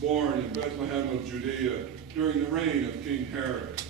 born in Bethlehem of Judea during the reign of King Herod.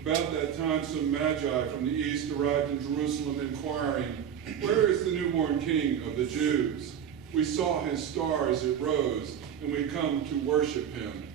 About that time, some magi from the east arrived in Jerusalem inquiring, "Where is the newborn king of the Jews? We saw his star as it rose, and we come to worship him."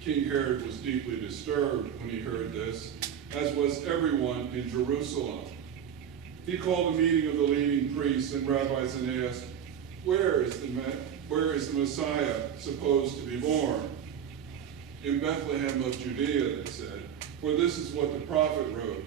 King Herod was deeply disturbed when he heard this, as was everyone in Jerusalem. He called a meeting of the leading priests and rabbis and asked, Where is the Messiah supposed to be born? "In Bethlehem of Judea," they said, "for this is what the prophet wrote.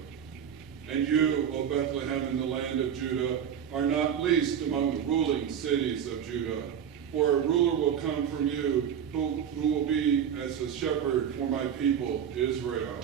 And you, O Bethlehem in the land of Judah, are not least among the ruling cities of Judah, for a ruler will come from you who will be as a shepherd for my people Israel."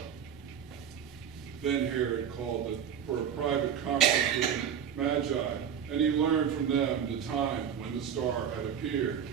Then Herod called for a private conference with the Magi, and he learned from them the time when the star had appeared.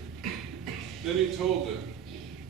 Then he told them,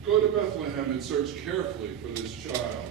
"Go to Bethlehem and search carefully for this child.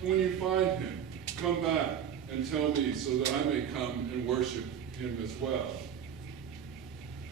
And when you find him, come back and tell me so that I may come and worship him as well."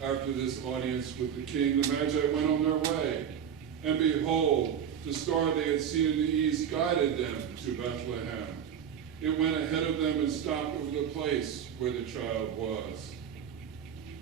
After this audience with the king, the Magi went on their way. And behold, the star they had seen in the east guided them to Bethlehem. It went ahead of them and stopped over the place where the child was.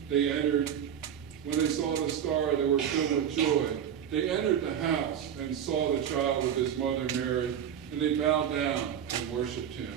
When they saw the star, they were filled with joy. They entered the house and saw the child with his mother Mary, and they bowed down and worshipped him.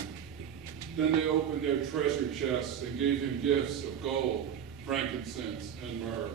Then they opened their treasure chests and gave him gifts of gold, frankincense, and myrrh.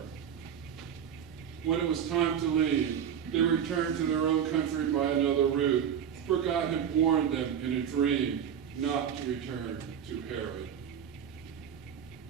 When it was time to leave, they returned to their own country by another route, for God had warned them in a dream not to return to Herod.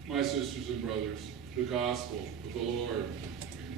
My sisters and brothers, the gospel of the Lord.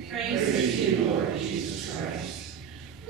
Praise to you, Lord Jesus Christ.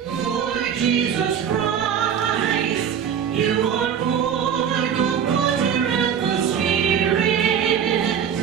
Lord Jesus Christ, you are born of water and the Spirit,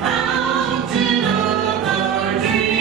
fountain of our dreams.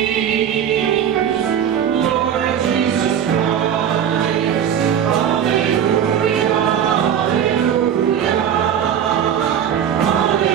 Lord Jesus Christ, hallelujah, hallelujah, hallelujah,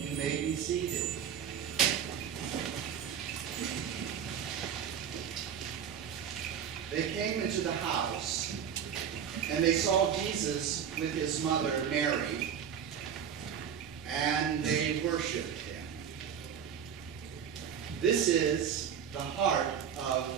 You may be seated. They came into the house, and they saw Jesus with his mother Mary, and they worshiped him. This is the heart of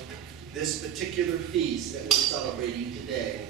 this particular feast that we're celebrating today,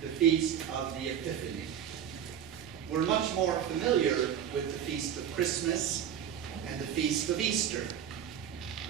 the Feast of the Epiphany. We're much more familiar with the Feast of Christmas and the Feast of Easter.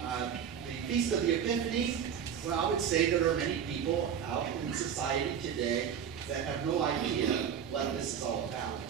The Feast of the Epiphany, well, I would say there are many people out in society today that have no idea what this is all about.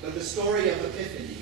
But the story of Epiphany,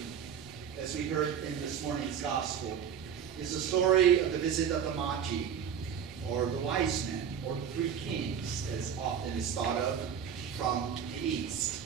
as we heard in this morning's gospel, is the story of the visit of the Magi, or the wise men, or the three kings, as often is thought of from the east.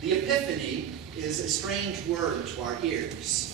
The Epiphany is a strange word to our ears.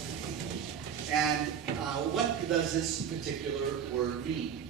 And what does this particular word mean?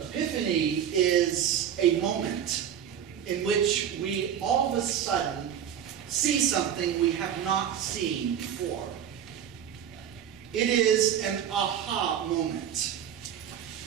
Epiphany is a moment in which we all of a sudden see something we have not seen before. It is an aha moment.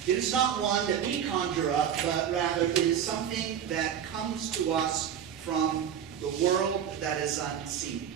It is not one that we conjure up, but rather it is something that comes to us from the world that is unseen.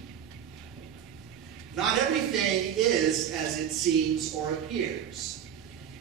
Not everything is as it seems or appears.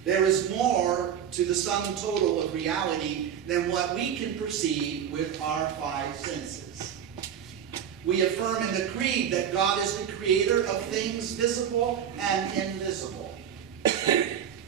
There is more to the sum total of reality than what we can perceive with our five senses. We affirm in the Creed that God is the creator of things visible and invisible.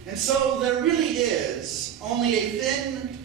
And so there really is only a thin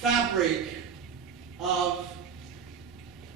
fabric of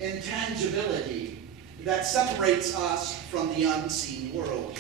intangibility that separates us from the unseen world.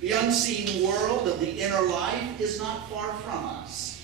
The unseen world of the inner life is not far from us.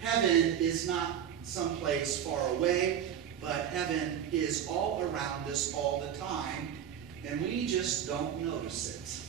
Heaven is not someplace far away, but heaven is all around us all the time, and we just don't notice it.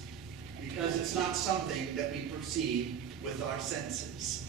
because it's not something that we perceive with our senses.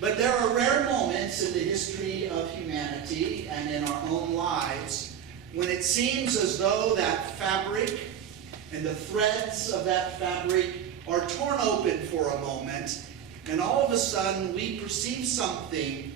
But there are rare moments in the history of humanity and in our own lives when it seems as though that fabric and the threads of that fabric are torn open for a moment, and all of a sudden we perceive something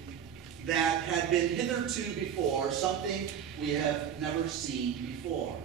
that had been hitherto before, something we have never seen before.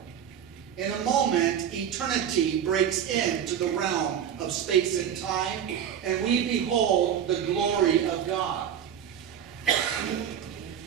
In a moment, eternity breaks into the realm of space and time, and we behold the glory of God.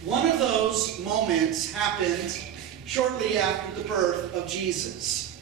One of those moments happened shortly after the birth of Jesus.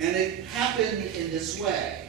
And it happened in this way.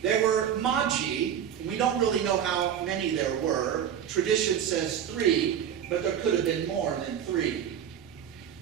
There were magi. We don't really know how many there were. Tradition says 3, but there could have been more than 3.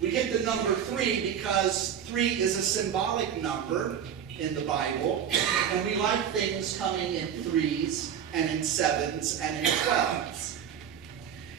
We get the number 3 because 3 is a symbolic number in the Bible, and we like things coming in 3s and in 7s and in 12s.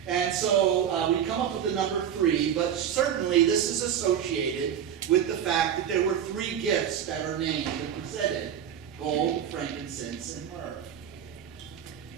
And so we come up with the number 3, but certainly this is associated with the fact that there were 3 gifts that are named and presented: gold, frankincense, and myrrh.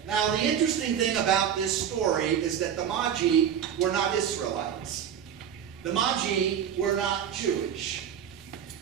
Now, the interesting thing about this story is that the magi were not Israelites. The magi were not Jewish.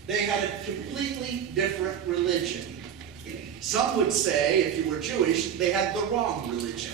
They had a completely different religion. Some would say, if you were Jewish, they had the wrong religion.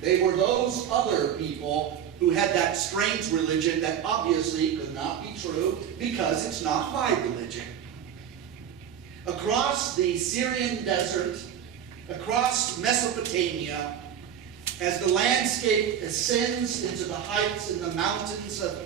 They were those other people who had that strange religion that obviously could not be true because it's not my religion. Across the Syrian desert, across Mesopotamia, as the landscape ascends into the heights and the mountains of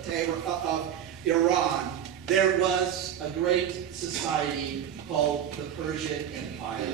Iran, there was a great society called the Persian Empire.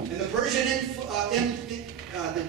And the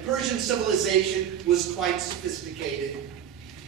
Persian civilization was quite sophisticated.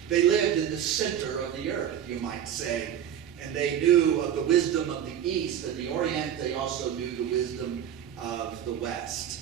They lived in the center of the earth, you might say. And they knew of the wisdom of the East and the Orient. They also knew the wisdom of the West.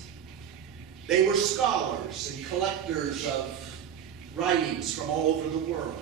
They were scholars and collectors of writings from all over the world.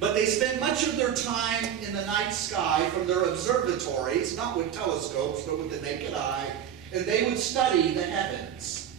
But they spent much of their time in the night sky from their observatories, not with telescopes, but with the naked eye, and they would study the heavens.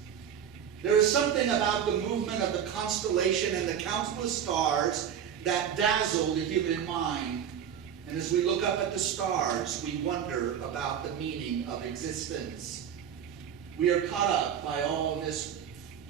There is something about the movement of the constellation and the countless stars that dazzle the human mind. And as we look up at the stars, we wonder about the meaning of existence. We are caught up by all this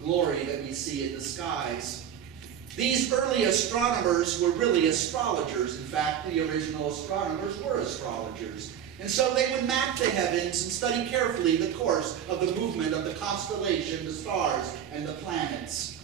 glory that we see in the skies. These early astronomers were really astrologers. In fact, the original astronomers were astrologers. And so they would map the heavens and study carefully the course of the movement of the constellation, the stars, and the planets.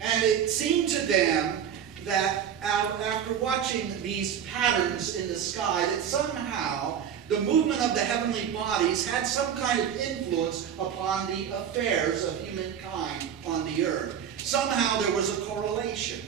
And it seemed to them that after watching these patterns in the sky, that somehow the movement of the heavenly bodies had some kind of influence upon the affairs of humankind on the earth. Somehow there was a correlation.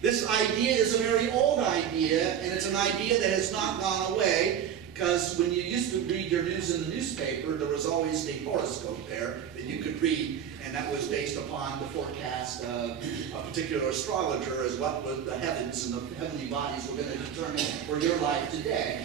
This idea is a very old idea, and it's an idea that has not gone away, because when you used to read your news in the newspaper, there was always the horoscope there that you could read, and that was based upon the forecast of a particular astrologer as what the heavens and the heavenly bodies were going to determine for your life today.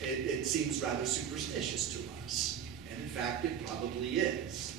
It seems rather superstitious to us, and in fact it probably is.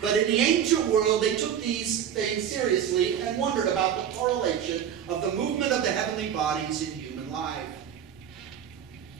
But in the ancient world, they took these things seriously and wondered about the correlation of the movement of the heavenly bodies in human life.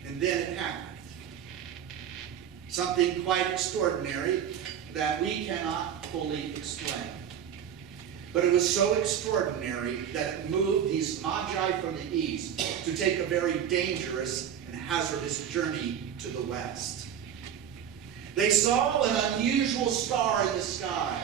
And then it happened. Something quite extraordinary that we cannot fully explain. But it was so extraordinary that it moved these magi from the east to take a very dangerous and hazardous journey to the west. They saw an unusual star in the sky,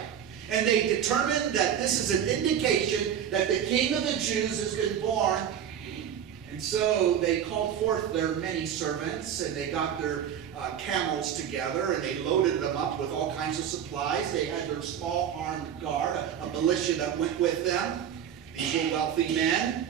and they determined that this is an indication that the King of the Jews has been born. And so they called forth their many servants, and they got their camels together, and they loaded them up with all kinds of supplies. They had their small armed guard, a militia that went with them. These were wealthy men.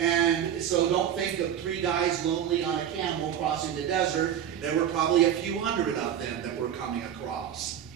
And so don't think of 3 guys lonely on a camel crossing the desert. There were probably a few hundred of them that were coming across.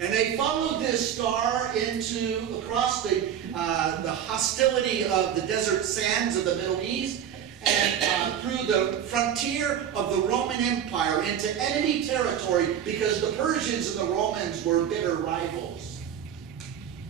And they followed this star across the hostility of the desert sands of the Middle East. and through the frontier of the Roman Empire into enemy territory, because the Persians and the Romans were bitter rivals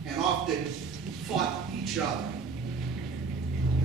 and often fought each other.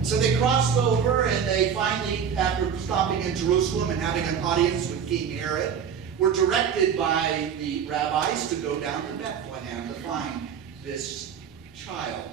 So they crossed over, and they finally, after stopping in Jerusalem and having an audience with King Herod, were directed by the rabbis to go down to Bethlehem to find this child,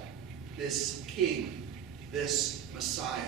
this king, this Messiah.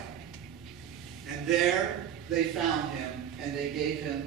And there they found him, and they gave him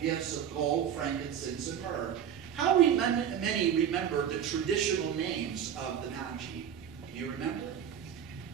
gifts of gold, frankincense, and myrrh. How many remember the traditional names of the Magi? Do you remember?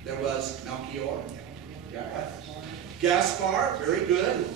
There was Melchior, Gaspar, very good.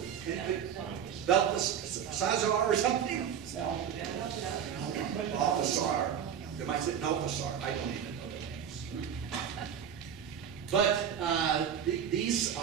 Balthasar or something? Balthasar. They might say Balthasar. I don't even know the names. But these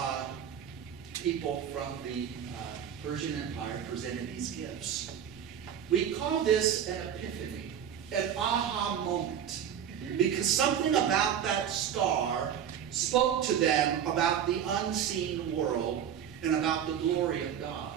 people from the Persian Empire presented these gifts. We call this an epiphany, an aha moment, because something about that star spoke to them about the unseen world and about the glory of God.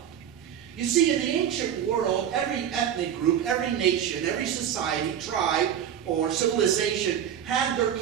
You see, in the ancient world, every ethnic group, every nation, every society, tribe, or civilization had their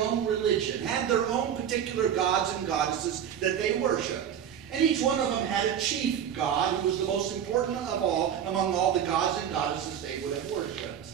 own religion, had their own particular gods and goddesses that they worshipped. And each one of them had a chief god who was the most important of all among all the gods and goddesses they would have worshipped.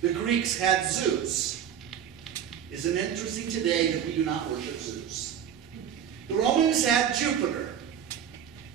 The Greeks had Zeus. Isn't it interesting today that we do not worship Zeus? The Romans had Jupiter.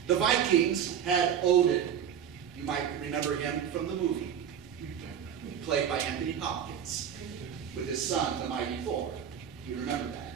The Vikings had Odin. You might remember him from the movie, played by Anthony Hopkins, with his son, the Mighty Thor. You remember that?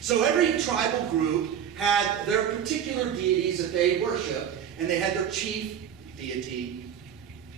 So every tribal group had their particular deities that they worshiped, and they had their chief deity,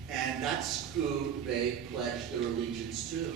and that's who they pledged their allegiance to.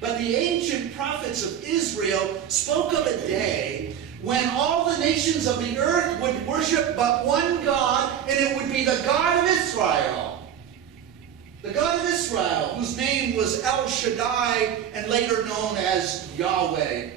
But the ancient prophets of Israel spoke of a day when all the nations of the earth would worship but one God, and it would be the God of Israel. The God of Israel, whose name was El Shaddai, and later known as Yahweh,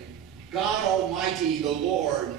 God Almighty, the Lord.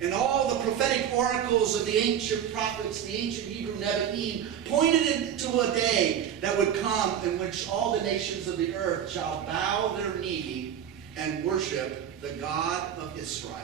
And all the prophetic oracles of the ancient prophets, the ancient Hebrew Nevi'im, pointed to a day that would come in which all the nations of the earth shall bow their knee and worship the God of Israel.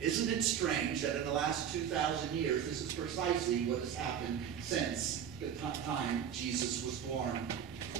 Isn't it strange that in the last 2,000 years, this is precisely what has happened since the time Jesus was born?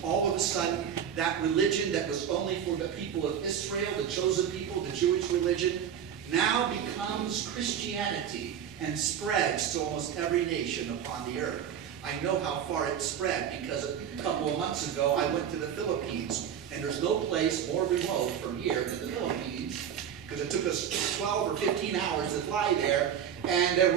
All of a sudden, that religion that was only for the people of Israel, the chosen people, the Jewish religion, now becomes Christianity and spreads to almost every nation upon the earth. I know how far it spread because a couple of months ago I went to the Philippines, and there's no place more remote from here than the Philippines, because it took us 12 or 15 hours to fly there, and there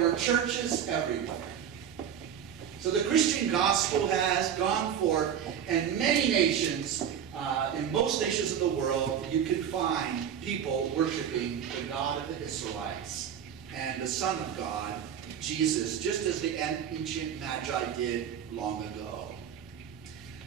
were churches everywhere. So the Christian gospel has gone forth, and many nations, in most nations of the world, you can find people worshiping the God of the Israelites and the Son of God, Jesus, just as the ancient Magi did long ago.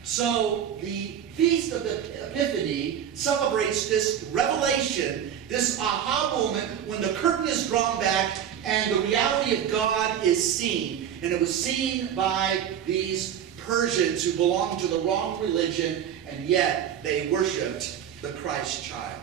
So the Feast of the Epiphany celebrates this revelation, this aha moment when the curtain is drawn back and the reality of God is seen. And it was seen by these Persians who belonged to the wrong religion, and yet they worshipped the Christ child.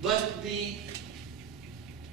But the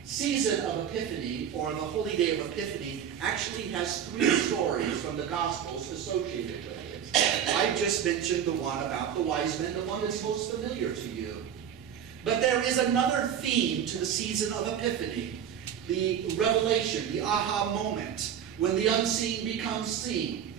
season of Epiphany, or the holy day of Epiphany, actually has 3 stories from the Gospels associated with it. I just mentioned the one about the wise men, the one that's most familiar to you. But there is another theme to the season of Epiphany, the revelation, the aha moment, when the unseen becomes seen.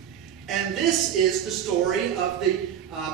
And this is the story of the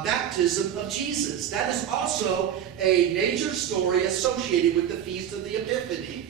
baptism of Jesus. That is also a major story associated with the Feast of the Epiphany.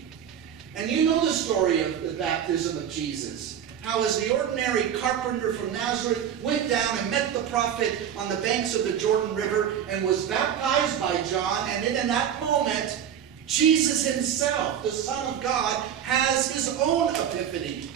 And you know the story of the baptism of Jesus. How as the ordinary carpenter from Nazareth went down and met the prophet on the banks of the Jordan River and was baptized by John, and then in that moment, Jesus himself, the Son of God, has his own epiphany,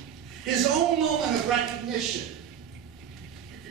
his own moment of recognition.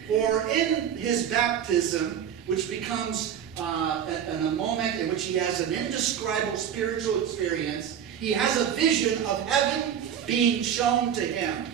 For in his baptism, which becomes in a moment in which he has an indescribable spiritual experience. He has a vision of heaven being shown to him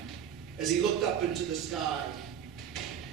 as he looked up into the sky.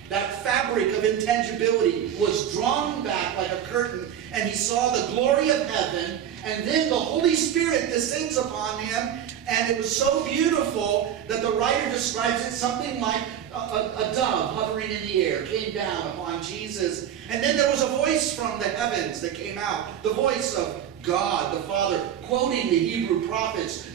That fabric of intangibility was drawn back like a curtain, and he saw the glory of heaven, and then the Holy Spirit descends upon him, and it was so beautiful that the writer describes it something like a dove hovering in the air came down upon Jesus. And then there was a voice from the heavens that came out, the voice of God the Father, quoting the Hebrew prophets,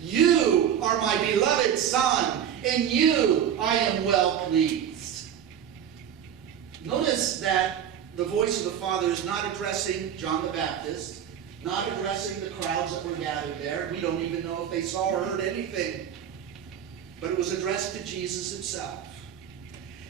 "You are my beloved Son, in you I am well pleased." Notice that the voice of the Father is not addressing John the Baptist, not addressing the crowds that were gathered there. We don't even know if they saw or heard anything. But it was addressed to Jesus himself.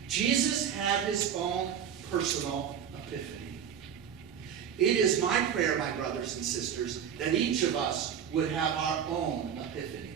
Jesus had his own personal epiphany. It is my prayer, my brothers and sisters, that each of us would have our own epiphany.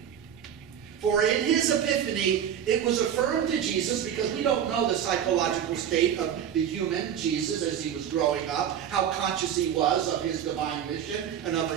For in his epiphany, it was affirmed to Jesus, because we don't know the psychological state of the human Jesus as he was growing up, how conscious he was of his divine mission and of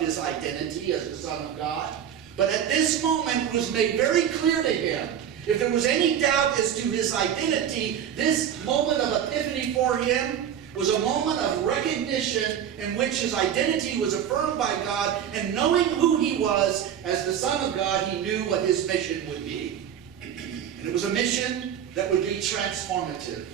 his identity as the Son of God. But at this moment, it was made very clear to him. If there was any doubt as to his identity, this moment of epiphany for him was a moment of recognition in which his identity was affirmed by God, and knowing who he was as the Son of God, he knew what his mission would be. And it was a mission that would be transformative,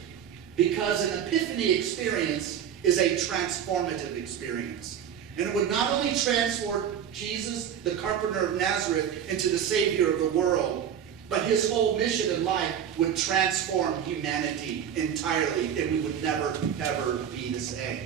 because an epiphany experience is a transformative experience. And it would not only transform Jesus, the carpenter of Nazareth, into the Savior of the world, but his whole mission in life would transform humanity entirely, and we would never, ever be the same.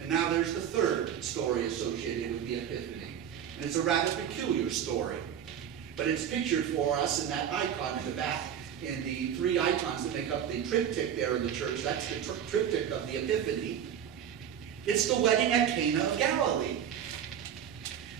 And now there's the third story associated with the Epiphany. And it's a rather peculiar story. But it's pictured for us in that icon in the back, in the three icons that make up the triptych there in the church. That's the triptych of the Epiphany. It's the wedding at Cana of Galilee.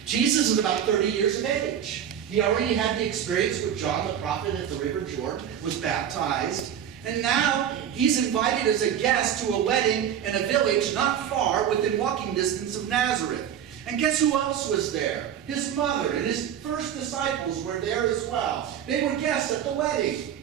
Jesus is about 30 years of age. He already had the experience with John the prophet at the River Jordan, was baptized, and now he's invited as a guest to a wedding in a village not far within walking distance of Nazareth. And guess who else was there? His mother and his first disciples were there as well. They were guests at the wedding.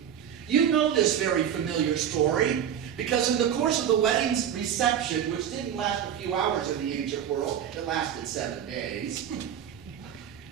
You know this very familiar story, because in the course of the wedding's reception, which didn't last a few hours in the ancient world, it lasted 7 days,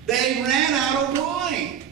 they ran out of wine.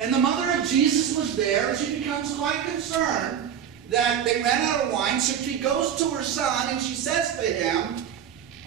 And the mother of Jesus was there, and she becomes quite concerned that they ran out of wine. So she goes to her son, and she says to him,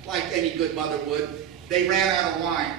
like any good mother would, "They ran out of wine."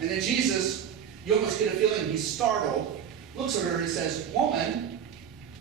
And then Jesus, you almost get a feeling he's startled, looks at her and says, "Woman,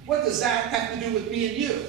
what does that have to do with me and you?"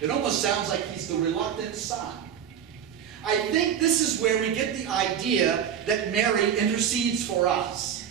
It almost sounds like he's the reluctant son. I think this is where we get the idea that Mary intercedes for us.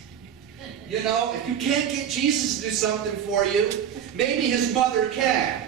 You know, if you can't get Jesus to do something for you, maybe his mother can.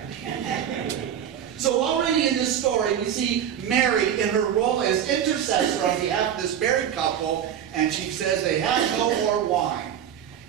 So already in this story, we see Mary in her role as intercessor on behalf of this married couple, and she says they have no more wine.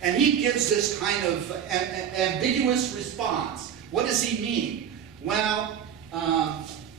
And he gives this kind of ambiguous response. What does he mean? Well,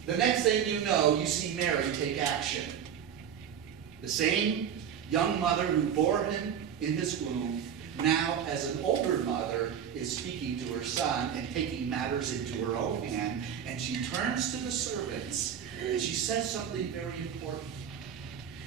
the next thing you know, you see Mary take action. The same young mother who bore him in his womb, now as an older mother, is speaking to her son and taking matters into her own hand. And she turns to the servants and she says something very important.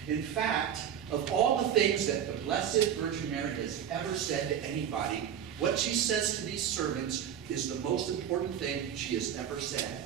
In fact, of all the things that the Blessed Virgin Mary has ever said to anybody, what she says to these servants is the most important thing she has ever said.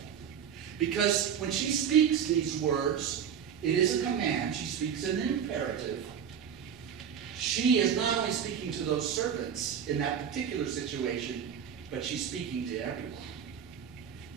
Because when she speaks these words, it is a command. She speaks an imperative. She is not only speaking to those servants in that particular situation, but she's speaking to everyone.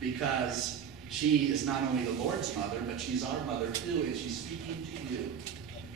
Because she is not only the Lord's mother, but she's our mother too, and she's speaking to you.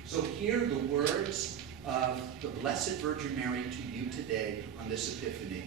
So hear the words of the Blessed Virgin Mary to you today on this Epiphany.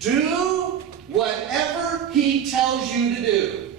Do whatever he tells you to do.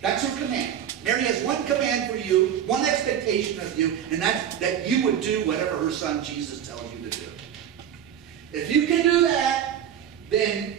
That's her command. Mary has one command for you, one expectation of you, and that's that you would do whatever her son Jesus tells you to do. If you can do that, then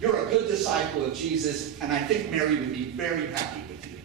you're a good disciple of Jesus, and I think Mary would be very happy with you.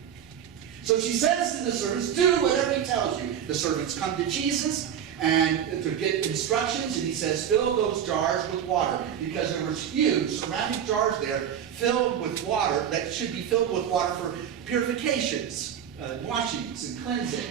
So she says to the servants, do whatever he tells you. The servants come to Jesus and to get instructions, and he says, fill those jars with water, because there was huge ceramic jars there filled with water that should be filled with water for purifications, washings and cleansing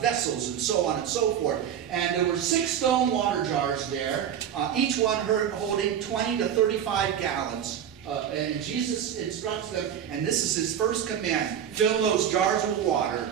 vessels and so on and so forth. And there were 6 stone water jars there, each one holding 20 to 35 gallons. And Jesus instructs them, and this is his first command, fill those jars with water,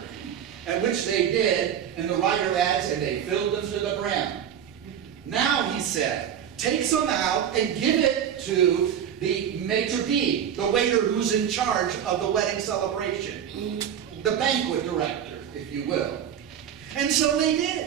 and which they did, and the writer adds, and they filled them to the brim. Now, he said, take some out and give it to the maitre d', the waiter who's in charge of the wedding celebration, the banquet director, if you will. And so they did.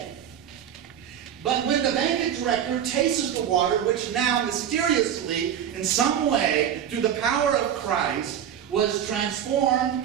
But when the banquet director tastes the water, which now mysteriously, in some way, through the power of Christ, was transformed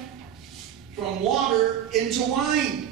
from water into wine.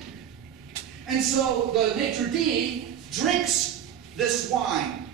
And so the maitre d' drinks this wine.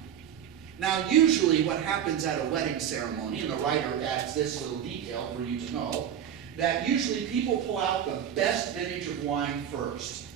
Now, usually what happens at a wedding ceremony, and the writer adds this little detail for you to know, that usually people pull out the best vintage of wine first.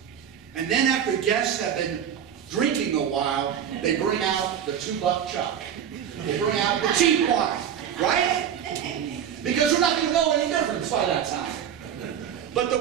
And then after guests have been drinking a while, they bring out the $2 chuck. They bring out the cheap wine, right? Because we're not going to know any difference by that time. But the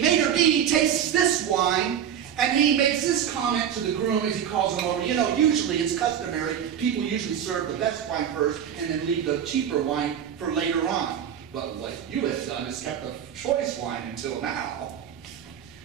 maitre d' tastes this wine, and he makes this comment to the groom as he calls him over. You know, usually it's customary. People usually serve the best wine first and then leave the cheaper wine for later on. But what you have done is kept the choice wine until now.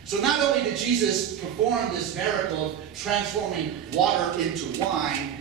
So not only did Jesus perform this miracle of transforming water into wine,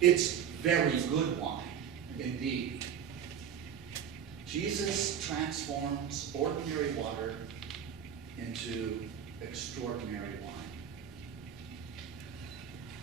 it's very good wine indeed. Jesus transforms ordinary water into extraordinary wine.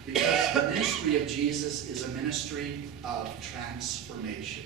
Because the ministry of Jesus is a ministry of transformation.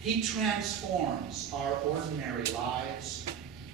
He transforms our ordinary lives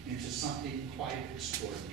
into something quite extraordinary.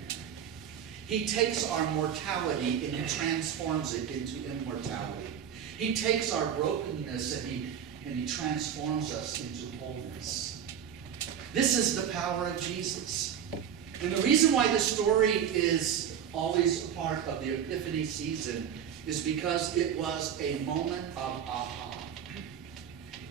He takes our mortality and he transforms it into immortality. He takes our brokenness and he transforms us into wholeness. This is the power of Jesus. And the reason why this story is always a part of the Epiphany season is because it was a moment of aha.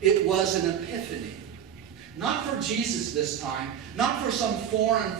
It was an epiphany. Not for Jesus this time, not for some foreign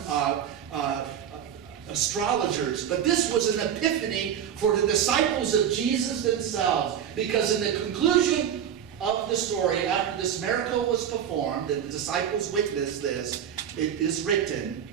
astrologers, but this was an epiphany for the disciples of Jesus themselves. Because in the conclusion of the story, after this miracle was performed, and the disciples witnessed this, it is written,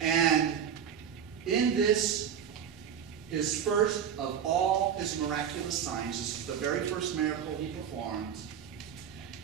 and in this, his first of all his miraculous signs, this is the very first miracle he performed,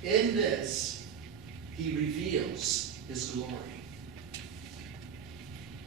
in this, he reveals his glory.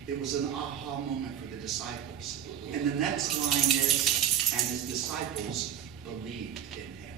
It was an aha moment for the disciples. And the next line is, and his disciples believed in him.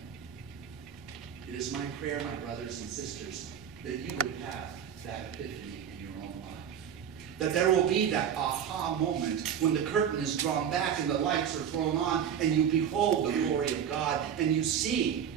It is my prayer, my brothers and sisters, that you would have that epiphany in your own life. That there will be that aha moment when the curtain is drawn back and the lights are thrown on and you behold the glory of God and you see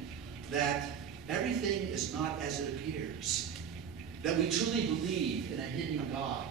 that everything is not as it appears. That we truly believe in a hidden God.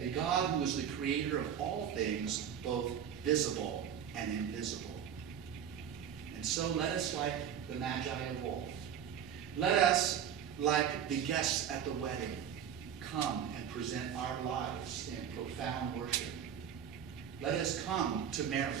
A God who is the creator of all things, both visible and invisible. And so let us, like the Magi of old, let us, like the guests at the wedding, come and present our lives in profound worship. Let us come to Mary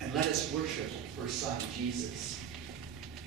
and let us worship her Son, Jesus.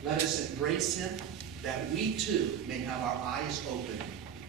Let us embrace him that we too may have our eyes open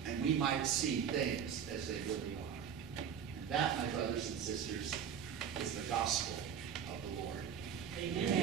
and we might see things as they really are. And that, my brothers and sisters, is the gospel of the Lord. Amen.